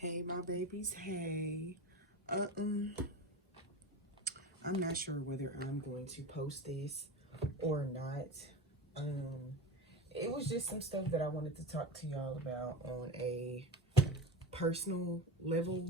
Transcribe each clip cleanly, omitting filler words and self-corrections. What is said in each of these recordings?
Hey, my babies, hey. I'm not sure whether I'm going to post this or not. It was just some stuff that I wanted to talk to y'all about on a personal level,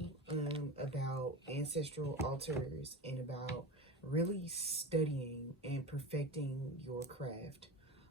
about ancestral altars and about really studying and perfecting your craft.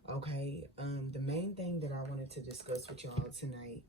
Okay, the main thing that I wanted to discuss with y'all tonight,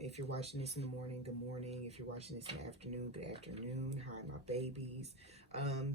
if you're watching this in the morning, good morning. If you're watching this in the afternoon, good afternoon. Hi, my babies.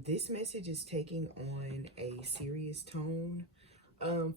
This message is taking on a serious tone,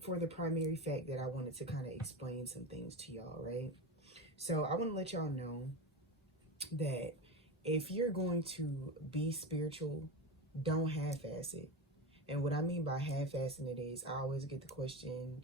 for the primary fact that I wanted to kind of explain some things to y'all, right? So I want to let y'all know that if you're going to be spiritual, don't half-ass it. And what I mean by half-assing it is, I always get the question,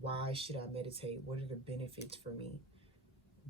why should I meditate? What are the benefits for me?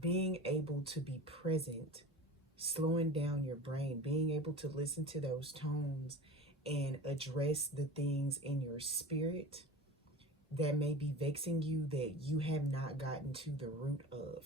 Being able to be present, slowing down your brain, being able to listen to those tones and address the things in your spirit that may be vexing you that you have not gotten to the root of.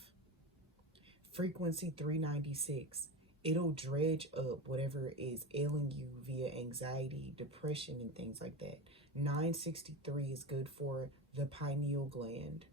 Frequency 396. It'll dredge up whatever is ailing you via anxiety, depression, and things like that. 963 is good for the pineal gland.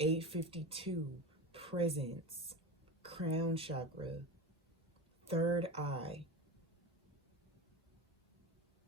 852, presence, crown chakra, third eye,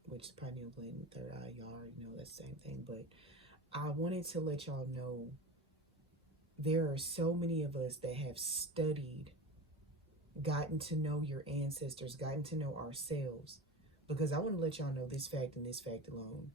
which is pineal gland and third eye, y'all already know that's the same thing, but I wanted to let y'all know there are so many of us that have studied, gotten to know your ancestors, gotten to know ourselves, because I want to let y'all know this fact and this fact alone.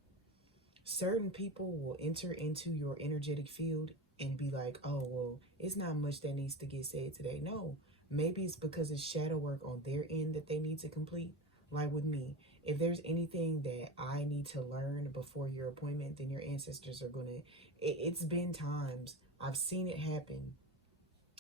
Certain people will enter into your energetic field and be like, oh, well, it's not much that needs to get said today. No, maybe it's because it's shadow work on their end that they need to complete. Like with me, if there's anything that I need to learn before your appointment, then your ancestors are going to, it's been times, I've seen it happen,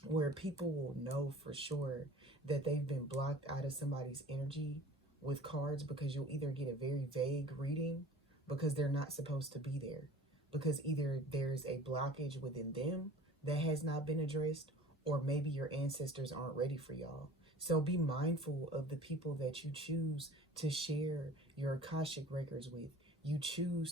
where people will know for sure that they've been blocked out of somebody's energy with cards, because you'll either get a very vague reading because they're not supposed to be there, because either there's a blockage within them that has not been addressed, or maybe your ancestors aren't ready for y'all. So be mindful of the people that you choose to share your Akashic records with, you choose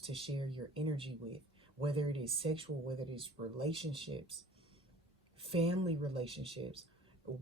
to share your energy with, whether it is sexual, whether it is relationships, family relationships,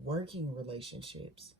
working relationships.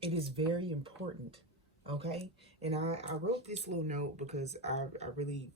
It is very important, okay? And I wrote this little note because I really,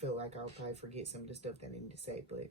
feel like I'll probably forget some of the stuff that I need to say, but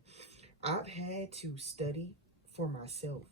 I've had to study for myself,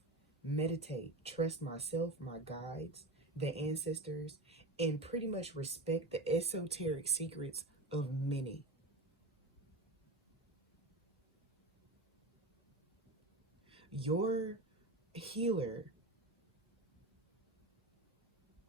meditate, trust myself, my guides, the ancestors, and pretty much respect the esoteric secrets of many. Your healer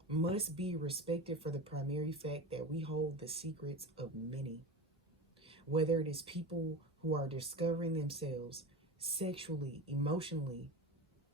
must be respected for the primary fact that we hold the secrets of many. Whether it is people who are discovering themselves sexually, emotionally,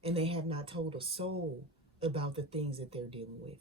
and they have not told a soul about the things that they're dealing with.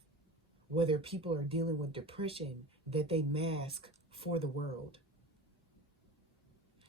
Whether people are dealing with depression that they mask for the world.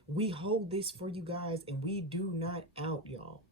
We hold this for you guys, and we do not out y'all.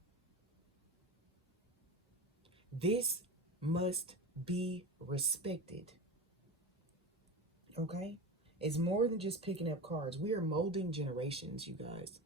This must be respected. Okay? It's more than just picking up cards. We are molding generations, you guys.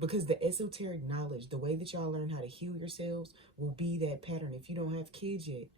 Because the esoteric knowledge, the way that y'all learn how to heal yourselves, will be that pattern. If you don't have kids yet,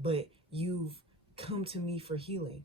but you've come to me for healing,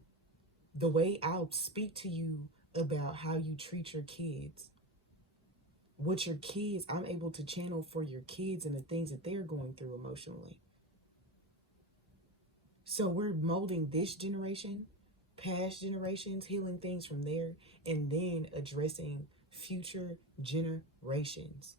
the way I'll speak to you about how you treat your kids, what your kids, I'm able to channel for your kids and the things that they're going through emotionally. So we're molding this generation, past generations, healing things from there, and then addressing future generations.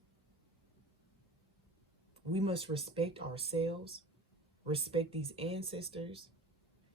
We must respect ourselves, respect these ancestors,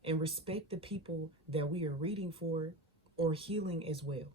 and respect the people that we are reading for or healing as well.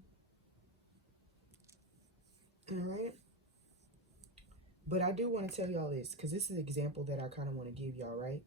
All right? But I do want to tell y'all this, because this is an example that I kind of want to give y'all, right?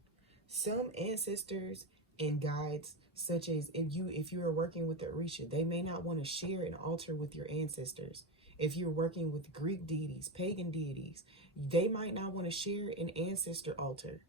Some ancestors and guides, such as if you are working with the Orisha, they may not want to share an altar with your ancestors. If you're working with Greek deities, pagan deities, they might not want to share an ancestor altar.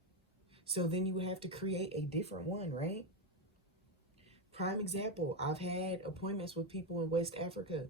So then you would have to create a different one, right? Prime example, I've had appointments with people in West Africa.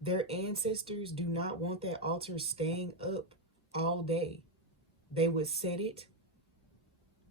Their ancestors do not want that altar staying up all day. They would set it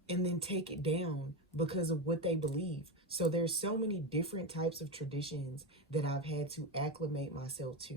and then take it down because of what they believe. So there's so many different types of traditions that I've had to acclimate myself to.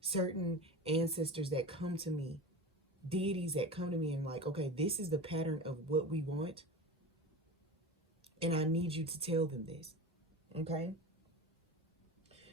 Certain ancestors that come to me, deities that come to me and like, okay, this is the pattern of what we want, and I need you to tell them this. Okay?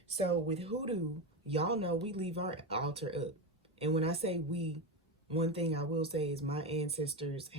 So with hoodoo, y'all know we leave our altar up. And when I say we, one thing I will say is my ancestors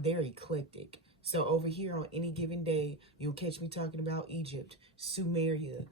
they're eclectic. So over here on any given day, you'll catch me talking about Egypt, Sumeria,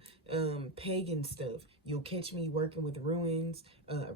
pagan stuff. You'll catch me working with runes. I'm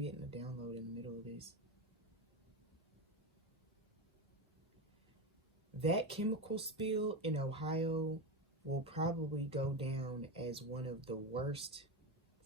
getting a download in the middle of this. That chemical spill in Ohio will probably go down as one of the worst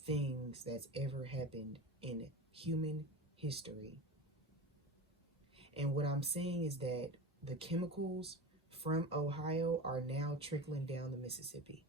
things that's ever happened in human history. And what I'm seeing is that the chemicals from Ohio are now trickling down the Mississippi.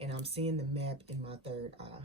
And I'm seeing the map in my third eye.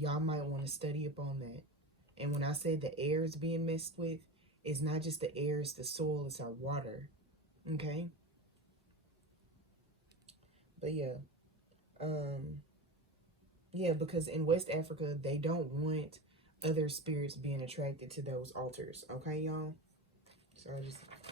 Y'all might want to study up on that. And when I say the air is being messed with, it's not just the air, it's the soil, it's our water. Okay? But yeah. Yeah, because in West Africa, they don't want other spirits being attracted to those altars. Okay, y'all? So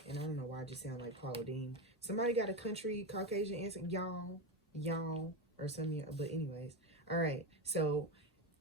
and I don't know why I just sound like Paula Dean. Somebody got a country Caucasian accent? Y'all, or something. But anyways, all right. So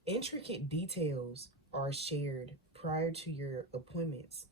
intricate details are shared prior to your appointments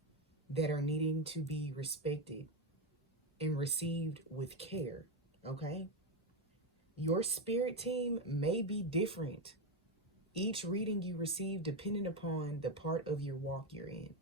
that are needing to be respected and received with care. Okay? Your spirit team may be different. Each reading you receive depending upon the part of your walk you're in.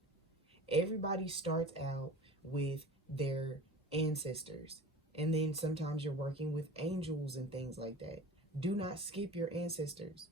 Everybody starts out with their ancestors. And then sometimes you're working with angels and things like that. Do not skip your ancestors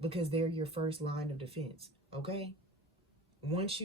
because they're your first line of defense. Okay? Once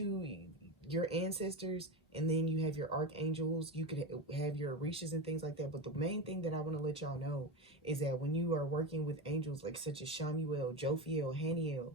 your ancestors, and then you have your archangels, you could have your Orishas and things like that. But the main thing that I want to let y'all know is that when you are working with angels like such as Shamuel, Jophiel, Haniel,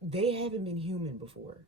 they haven't been human before.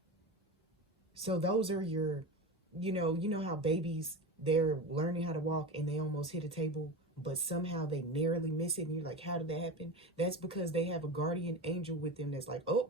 So those are your, you know how babies, they're learning how to walk and they almost hit a table, but somehow they narrowly miss it. And you're like, how did that happen? That's because they have a guardian angel with them that's like, oh.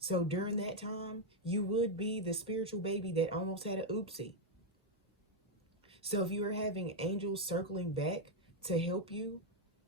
So during that time, you would be the spiritual baby that almost had an oopsie. So if you are having angels circling back to help you,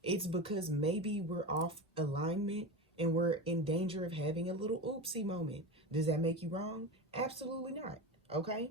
it's because maybe we're off alignment and we're in danger of having a little oopsie moment. Does that make you wrong? Absolutely not. Okay?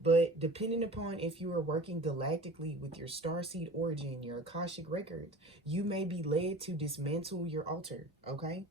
But depending upon if you are working galactically with your Starseed Origin, your Akashic records, you may be led to dismantle your altar. Okay?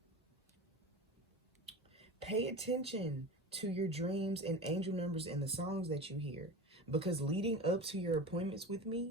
Pay attention to your dreams and angel numbers and the songs that you hear. Because leading up to your appointments with me,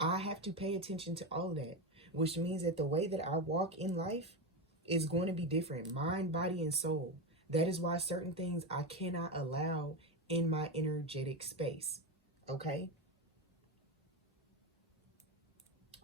I have to pay attention to all of that. Which means that the way that I walk in life is going to be different. Mind, body, and soul. That is why certain things I cannot allow in my energetic space. Okay?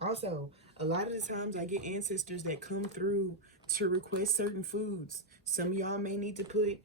Also, a lot of the times I get ancestors that come through to request certain foods. Some of y'all may need to put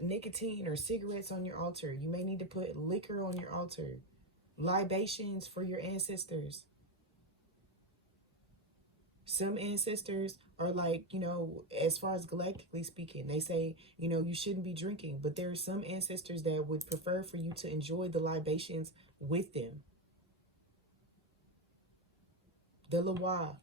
nicotine or cigarettes on your altar. You may need to put liquor on your altar. Libations for your ancestors. Some ancestors are like, as far as galactically speaking, they say, you shouldn't be drinking. But there are some ancestors that would prefer for you to enjoy the libations with them. The Lele,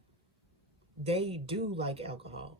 they do like alcohol.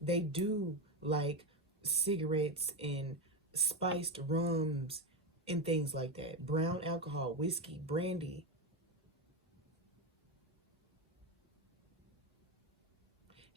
They do like cigarettes and spiced rums and things like that. Brown alcohol, whiskey, brandy.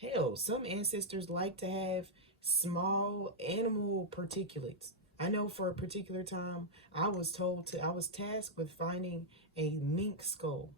Hell, some ancestors like to have small animal particulates. I know for a particular time, I was tasked with finding a mink skull.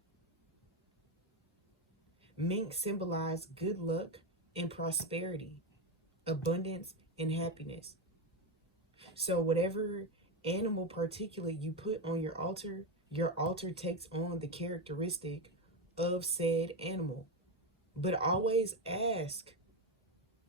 Mink symbolize good luck and prosperity, abundance and happiness. So whatever animal particulate you put on your altar takes on the characteristic of said animal. But always ask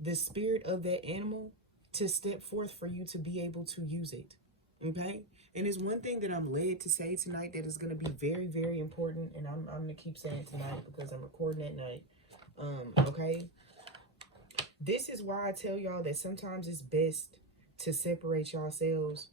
the spirit of that animal to step forth for you to be able to use it. Okay? And it's one thing that I'm led to say tonight that is going to be very, very important. And I'm going to keep saying it tonight because I'm recording at night. Okay? This is why I tell y'all that sometimes it's best to separate yourselves.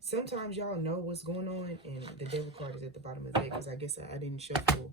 Sometimes y'all know what's going on, and the devil card is at the bottom of the deck because I guess I didn't shuffle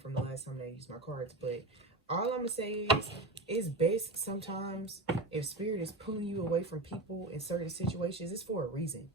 from the last time I used my cards. But all I'm going to say is, it's best sometimes if spirit is pulling you away from people in certain situations, it's for a reason.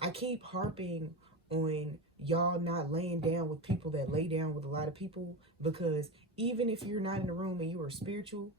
I keep harping on y'all not laying down with people that lay down with a lot of people, because even if you're not in the room and you are spiritual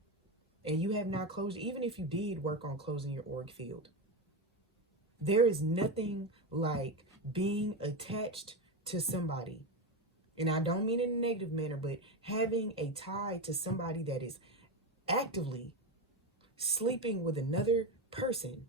and you have not closed, even if you did work on closing your auric field, there is nothing like being attached to somebody. And I don't mean in a negative manner, but having a tie to somebody that is actively sleeping with another person.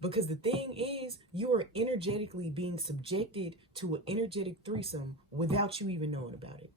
Because the thing is, you are energetically being subjected to an energetic threesome without you even knowing about it.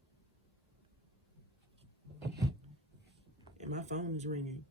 And my phone is ringing.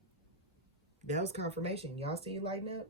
That was confirmation. Y'all see it lighting up?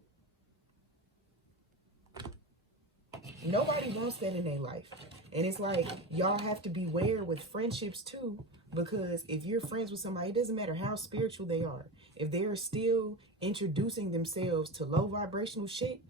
Nobody wants that in their life. And it's like, y'all have to beware with friendships too, because if you're friends with somebody, it doesn't matter how spiritual they are. If they're still introducing themselves to low vibrational shit,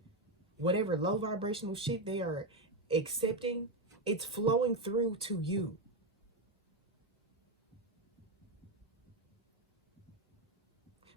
whatever low vibrational shit they are accepting, it's flowing through to you.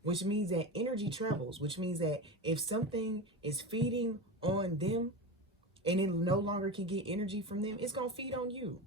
Which means that energy travels, which means that if something is feeding on them and it no longer can get energy from them, it's going to feed on you.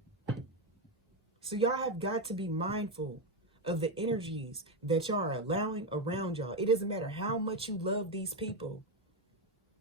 So y'all have got to be mindful of the energies that y'all are allowing around y'all. It doesn't matter how much you love these people.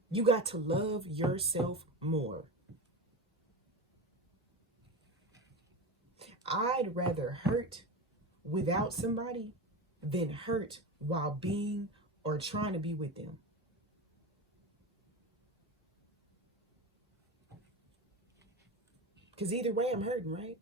You got to love yourself more. I'd rather hurt without somebody than hurt while being or trying to be with them. Because either way, I'm hurting, right?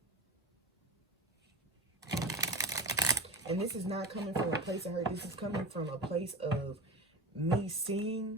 And this is not coming from a place of hurt. This is coming from a place of me seeing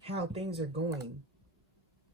how things are going.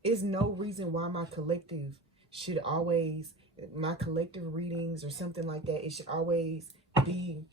There's no reason why my collective should always, my collective readings or something like that, it should always be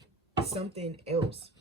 something else.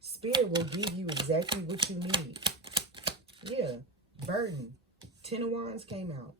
Spirit will give you exactly what you need. Yeah, burden. 10 of Wands came out.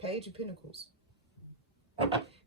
Page of Pentacles.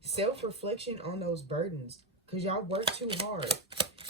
Self-reflection on those burdens, because y'all work too hard.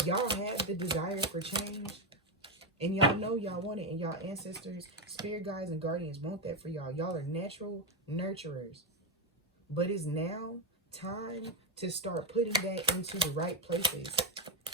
Y'all have the desire for change, and y'all know y'all want it, and y'all ancestors, spirit guides, and guardians want that for y'all. Y'all are natural nurturers. But it's now time to start putting that into the right places.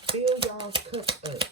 Fill y'all's cups up.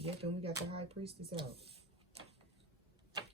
Yep, and we got the High Priestess out.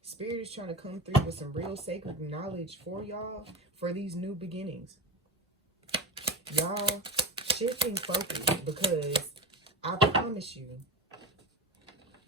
Spirit is trying to come through with some real sacred knowledge for y'all for these new beginnings. Y'all shifting focus, because I promise you,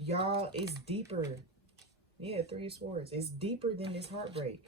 y'all, it's deeper. Yeah, 3 of Swords. It's deeper than this heartbreak.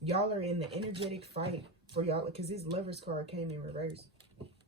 Y'all are in the energetic fight for y'all, because this Lover's card came in reverse.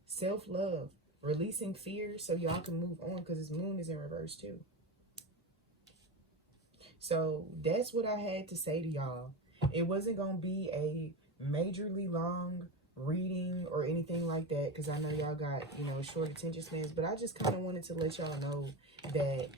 Self-love. Releasing fear so y'all can move on, because this Moon is in reverse too. So that's what I had to say to y'all. It wasn't going to be a majorly long reading or anything like that, because I know y'all got, you know, short attention spans. But I just kind of wanted to let y'all know that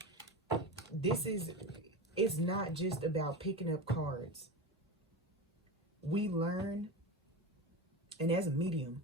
this is, it's not just about picking up cards. We learn, and as a medium,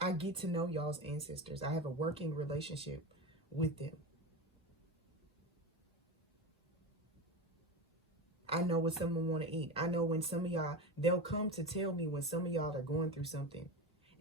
I get to know y'all's ancestors. I have a working relationship with them. I know what someone want to eat. I know when some of y'all, they'll come to tell me when some of y'all are going through something.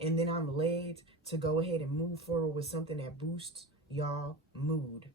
And then I'm led to go ahead and move forward with something that boosts y'all mood.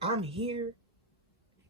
I'm here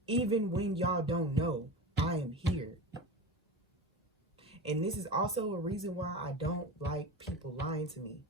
even when y'all don't know I am here. And this is also a reason why I don't like people lying to me.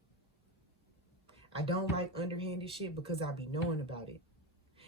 I don't like underhanded shit because I be knowing about it.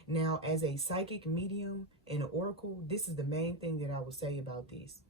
Now, as a psychic medium and an oracle, this is the main thing that I will say about this.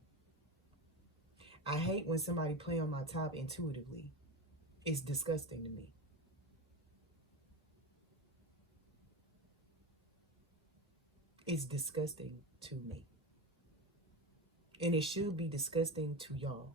I hate when somebody play on my top intuitively. It's disgusting to me. It's disgusting to me. And it should be disgusting to y'all.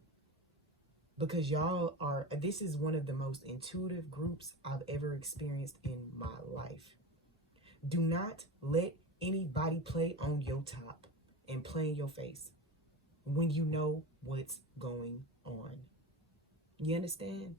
Because y'all are, this is one of the most intuitive groups I've ever experienced in my life. Do not let anybody play on your top and play in your face when you know what's going on. You understand?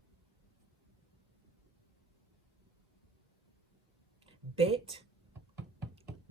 Bet,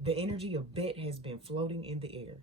the energy of bet has been floating in the air.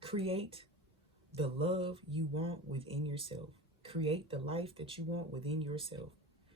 Create the love you want within yourself. Create the life that you want within yourself,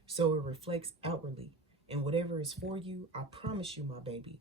so it reflects outwardly. And whatever is for you, I promise you, my baby,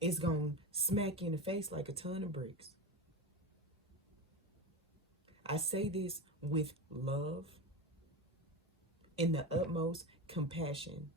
it's going to smack you in the face like a ton of bricks. I say this with love and the utmost compassion.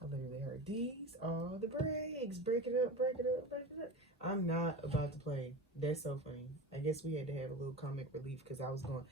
I literally heard, these are the breaks. Break it up, break it up, break it up. I'm not about to play. That's so funny. I guess we had to have a little comic relief because I was going,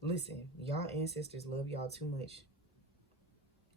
listen, y'all ancestors love y'all too much.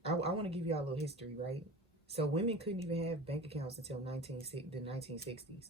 I want to give y'all a little history, right? So women couldn't even have bank accounts until the 1960s.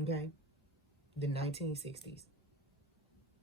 Okay? The 1960s.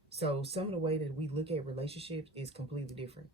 So some of the way that we look at relationships is completely different.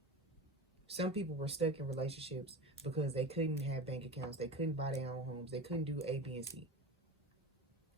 Some people were stuck in relationships because they couldn't have bank accounts. They couldn't buy their own homes. They couldn't do A, B, and C.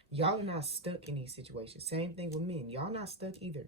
Y'all are not stuck in these situations. Same thing with men. Y'all not stuck either.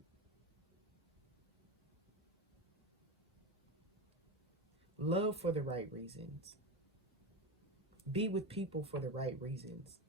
Love for the right reasons. Be with people for the right reasons.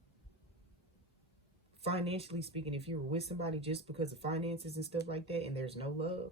Financially speaking, if you were with somebody just because of finances and stuff like that and there's no love,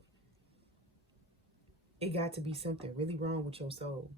it got to be something really wrong with your soul.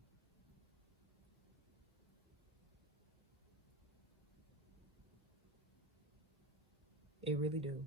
It really do.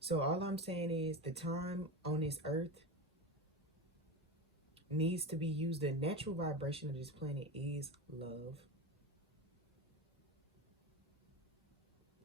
So all I'm saying is the time on this earth needs to be used. The natural vibration of this planet is love.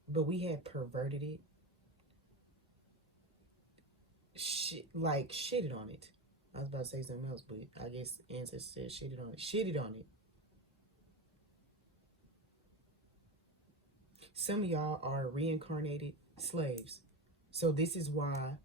But we have perverted it. Shitted on it. I was about to say something else, but I guess Ancestor said shitted on it. Shitted on it. Some of y'all are reincarnated slaves. So this is why,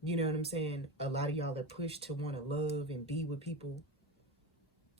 you know what I'm saying, a lot of y'all are pushed to want to love and be with people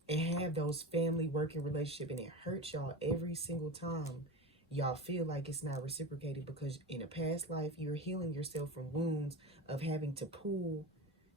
and have those family working relationship, and it hurts y'all every single time y'all feel like it's not reciprocated, because in a past life you're healing yourself from wounds of having to pull,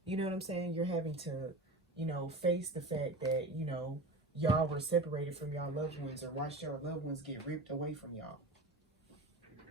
you know what I'm saying, you're having to, you know, face the fact that, you know, y'all were separated from y'all loved ones or watched your loved ones get ripped away from y'all.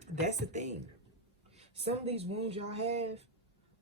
That's the thing. Some of these wounds y'all have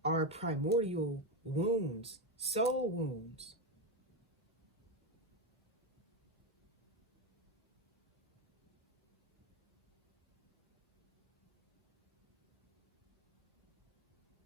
are primordial wounds, soul wounds.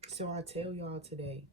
So I tell y'all today,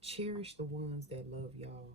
cherish the ones that love y'all.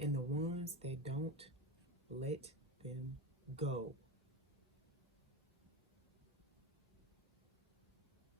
And the ones that don't, let them go.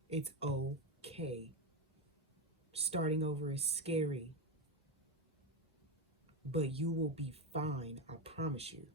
It's okay. Starting over is scary. But you will be fine, I promise you.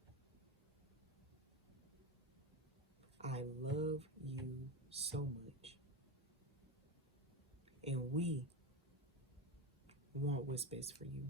I love you so much. And we want what's best for you.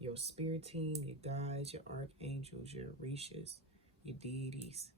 Your spirit team, your guides, your archangels, your orishas, your deities.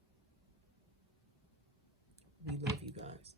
We love you guys.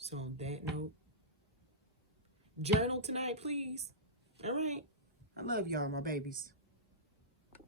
So on that note, journal tonight, please. All right. I love y'all, my babies.